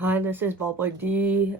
Hi, this is Ballboy D.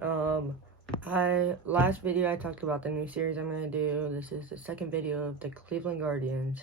Last video I talked about the new series I'm gonna do. This is the second video of the Cleveland Guardians.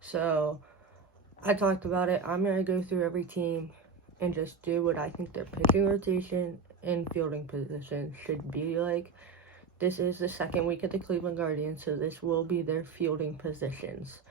So I talked about it. I'm gonna go through every team and just do what I think their pitching rotation and fielding position should be like. This is the second week of the Cleveland Guardians, so this will be their fielding positions.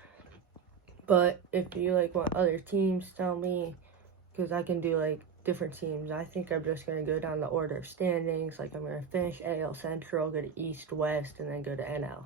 But if you want other teams, tell me, because I can do different teams. I think I'm just going to go down the order of standings. I'm going to finish AL Central, go to East, West, and then go to NL.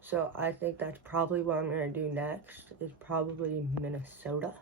So I think that's probably what I'm going to do next, is probably Minnesota.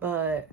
But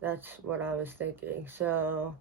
that's what I was thinking. So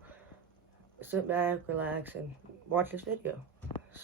sit back, relax, and watch this video.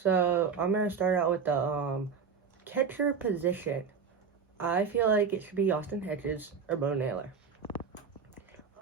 So I'm going to start out with the catcher position. I feel like it should be Austin Hedges or Bo Naylor.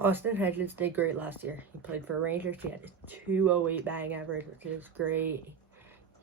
Austin Hedges did great last year. He played for Rangers. He had a 208 batting average, which is great.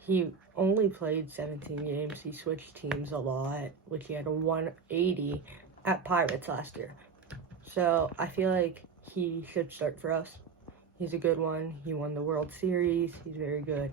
He only played 17 games. He switched teams a lot, which he had a 180 at Pirates last year. So I feel like he should start for us. He's a good one. He won the World Series. He's very good.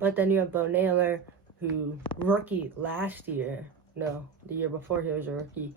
But then you have Bo Naylor, who rookie last year. No, the year before he was a rookie.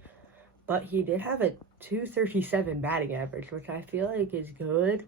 But he did have a 237 batting average, which I feel like is good.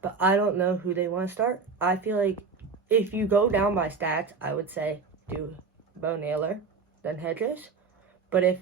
But I don't know who they want to start. I feel like if you go down by stats, I would say do Bo Naylor, then Hedges. But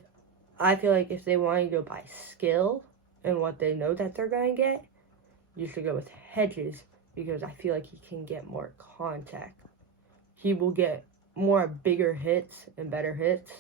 I feel like if they want to go by skill and what they know that they're going to get, you should go with Hedges, because I feel like he can get more contact. He will get more bigger hits and better hits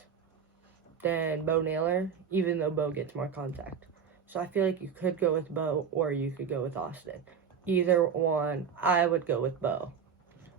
than Bo Naylor, even though Bo gets more contact. So I feel like you could go with Bo, or you could go with Austin. Either one, I would go with Bo.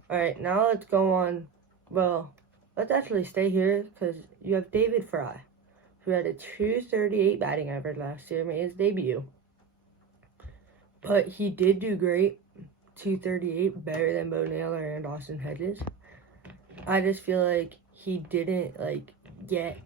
Alright, now let's go on. Well, let's actually stay here, because you have David Fry, who had a 238 batting average last year, made his debut. But he did do great. 238, better than Bo Naylor and Austin Hedges. I just feel like he didn't get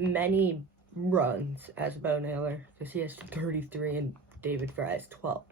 many runs as Bo Naylor, because he has 33 and David Fry has 12.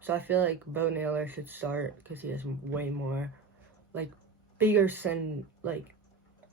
So I feel like Bo Naylor should start, because he has way more bigger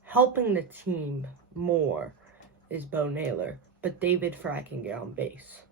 helping the team more is Bo Naylor, but David Fry can get on base.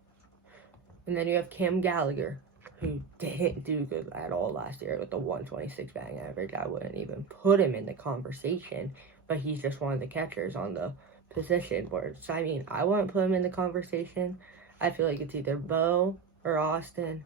And then you have Cam Gallagher, who didn't do good at all last year with the 126 batting average. I wouldn't even put him in the conversation, but he's just one of the catchers on the position. Whereas, I wouldn't put him in the conversation. I feel like it's either Bo or Austin.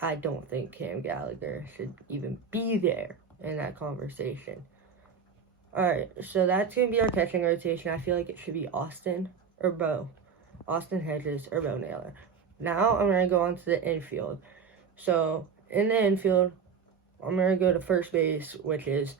I don't think Cam Gallagher should even be there in that conversation. Alright, so that's going to be our catching rotation. I feel like it should be Austin or Bo. Austin Hedges or Bo Naylor. Now I'm going to go on to the infield. So in the infield, I'm going to go to first base, which is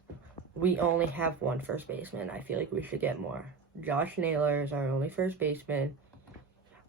we only have one first baseman. I feel like we should get more. Josh Naylor is our only first baseman.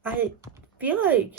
I feel like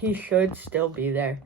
he should still be there.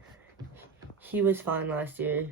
He was fine last year.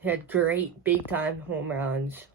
He had great big-time home runs,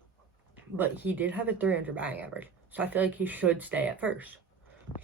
but he did have a 300 batting average. So I feel like he should stay at first.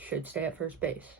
Should stay at first base.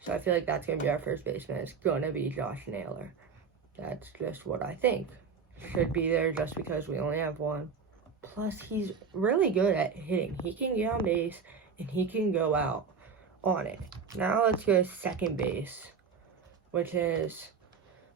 So I feel like that's going to be our first baseman. It's going to be Josh Naylor. That's just what I think. Should be there just because we only have one. Plus, he's really good at hitting. He can get on base, and he can go out on it. Now let's go to second base, which is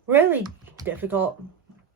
really difficult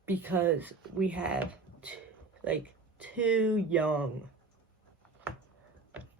because we have two young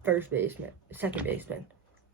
second baseman.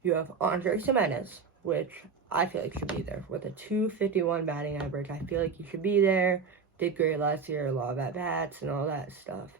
You have Andre Gimenez, which I feel like should be there with a 251 batting average. I feel like he should be there. Did great last year, a lot of at-bats and all that stuff.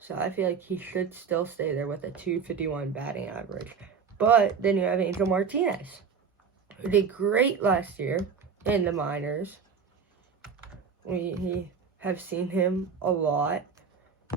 So I feel like he should still stay there with a 251 batting average. But then you have Angel Martinez, who did great last year in the minors. We have seen him a lot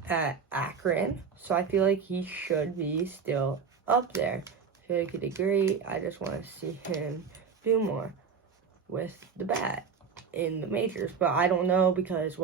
at Akron. So I feel like he should be still up there. I feel like he did great. I just want to see him do more with the bat in the majors. But I don't know because,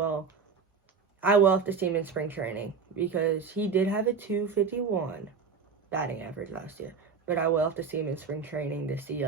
I will have to see him in spring training because he did have a 251 batting average last year. But I will have to see him in spring training to see,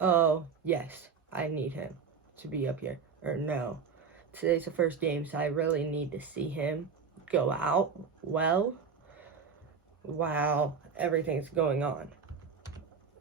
oh, yes, I need him to be up here. Or no, today's the first game, so I really need to see him go out well while everything's going on.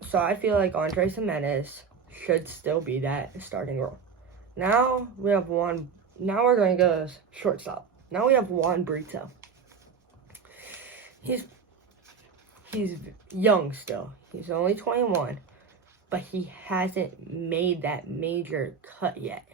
So I feel like Andres Gimenez should still be that starting role. Now we have one. Now we're going to go shortstop. Now we have Juan Brito. He's young still. He's only 21, but he hasn't made that major cut yet.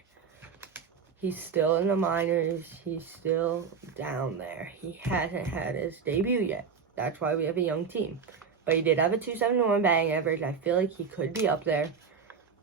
He's still in the minors. He's still down there. He hasn't had his debut yet. That's why we have a young team. But he did have a 271 batting average. I feel like he could be up there.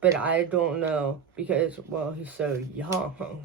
But I don't know because, well, he's so young.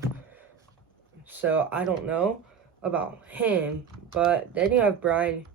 So I don't know about him. But then you have Brian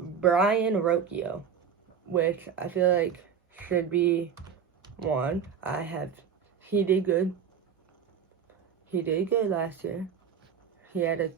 Rocchio, which I feel like should be one. He did good. He did good last year. He had a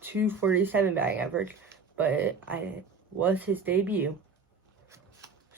247 batting average, but it was his debut.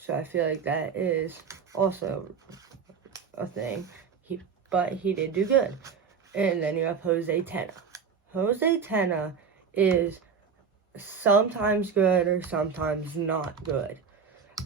So I feel like that is also a thing. But he did do good. And then you have Jose Tena. Jose Tena is sometimes good or sometimes not good.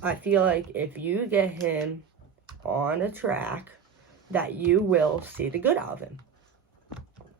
I feel like if you get him on a track, that you will see the good out of him.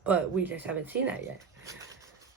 But we just haven't seen that yet.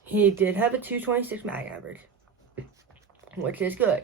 He did have a 226 batting average, which is good.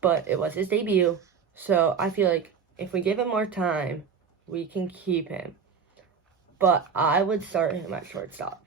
But it was his debut. So I feel like if we give him more time, we can keep him. But I would start him at shortstop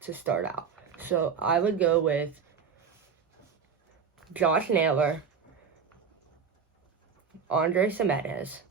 to start out. So I would go with Josh Naylor, Andres Gimenez,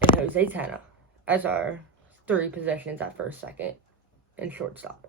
and Jose Tena as our 3 positions at first, second, and shortstop.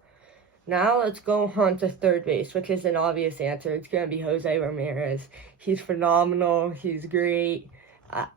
Now let's go on to third base, which is an obvious answer. It's going to be Jose Ramirez. He's phenomenal. He's great.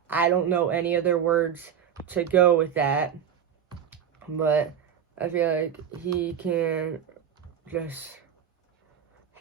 I don't know any other words to go with that. But I feel like he can just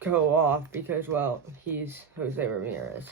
go off because, well, he's Jose Ramirez.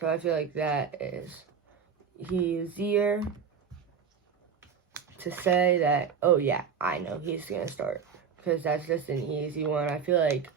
So I feel like that is easier to say that, oh yeah, I know he's going to start. Because that's just an easy one. I feel like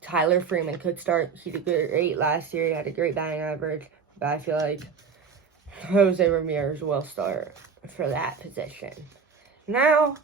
Tyler Freeman could start. He did great last year. He had a great batting average. But I feel like Jose Ramirez will start for that position. Now,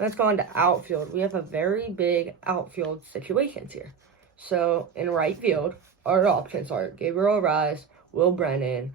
let's go on to outfield. We have a very big outfield situations here. So, in right field, our options are Gabriel Arraez, Will Brennan,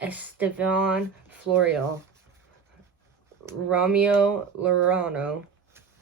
Estevan Florial, Ramiro Lorano,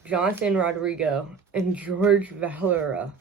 Jonathan Rodrigo, and George Valera.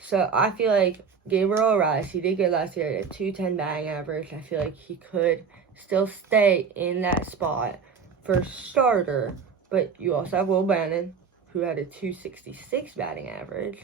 So I feel like Gabriel Arraez, he did good last year at a 210 batting average. I feel like he could still stay in that spot for starter. But you also have Will Brennan, who had a 266 batting average,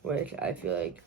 which I feel like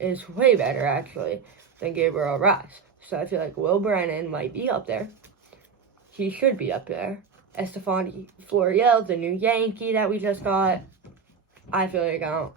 is way better actually than Gabriel Arraez. So I feel like Will Brennan might be up there. He should be up there. Estevan Florial, the new Yankee that we just got, I feel like I'm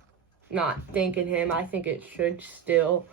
not thinking him. I think it should still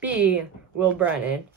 be Will Brennan.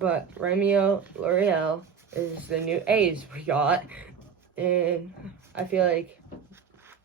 But Ramiro Lorano is the new ace we got. And I feel like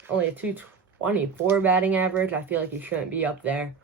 only a 224 batting average. I feel like he shouldn't be up there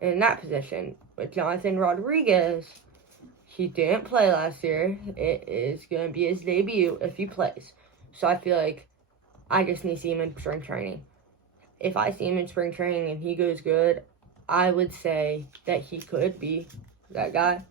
in that position. With Jonathan Rodriguez, he didn't play last year. It is going to be his debut if he plays. So I feel like I just need to see him in spring training. If I see him in spring training and he goes good, I would say that he could be that guy.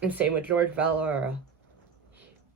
And same with George Valera.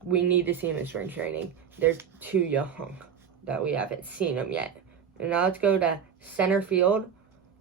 We need to see him in spring training. They're too young that we haven't seen him yet. And now let's go to center field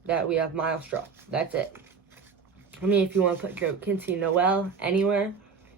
that we have Myles Straw. That's it. I mean, if you want to put Joe Kinsey Noel anywhere,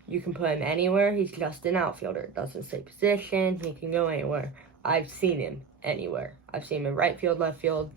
you can put him anywhere. He's just an outfielder. It doesn't say position. He can go anywhere. I've seen him anywhere. I've seen him in right field, left field,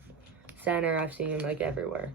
center. I've seen him, like, everywhere.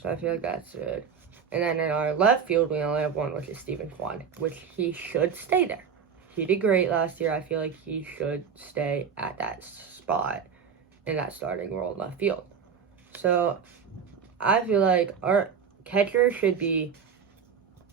So I feel like that's good. And then in our left field, we only have one, which is Steven Kwan, which he should stay there. He did great last year. I feel like he should stay at that spot in that starting role in left field. So I feel like our catcher should be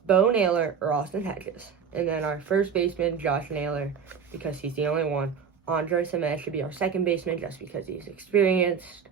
Bo Naylor or Austin Hedges. And then our first baseman, Josh Naylor, because he's the only one. Andres Gimenez should be our second baseman just because he's experienced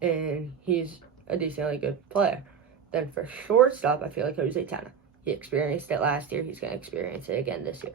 and he's a decently good player. Then for shortstop, I feel like Jose Tena. He experienced it last year. He's going to experience it again this year.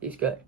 He's good.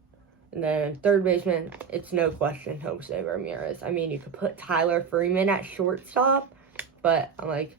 And then third baseman, it's no question Jose Ramirez. I mean, you could put Tyler Freeman at shortstop, but I'm like,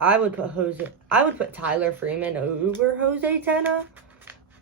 I would put Tyler Freeman over Jose Tena,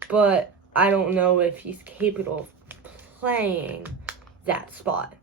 but I don't know if he's capable of playing that spot.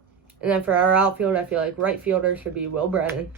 And then for our outfield, I feel like right fielder should be Will Brennan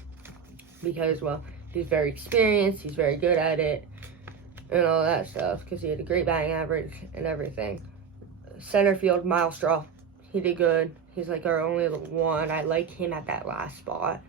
because, well, he's very experienced, he's very good at it, and all that stuff because he had a great batting average and everything. Center field, Miles Straw, he did good. He's like our only one. I like him at that last spot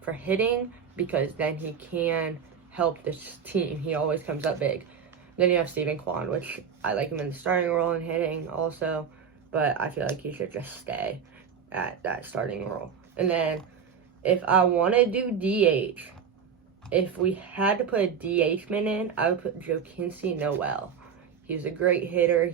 for hitting because then he can help this team. He always comes up big. Then you have Steven Kwan, which I like him in the starting role and hitting also, but I feel like he should just stay at that starting role. And then if I want to do DH, if we had to put a DH man in, I would put Joaquin Noel. He's a great hitter.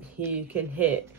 He can hit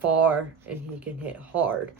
far and he can hit hard.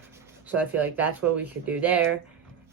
So I feel like that's what we should do there.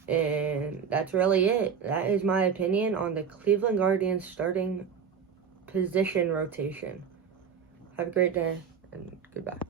And that's really it. That is my opinion on the Cleveland Guardians starting position rotation. Have a great day and goodbye.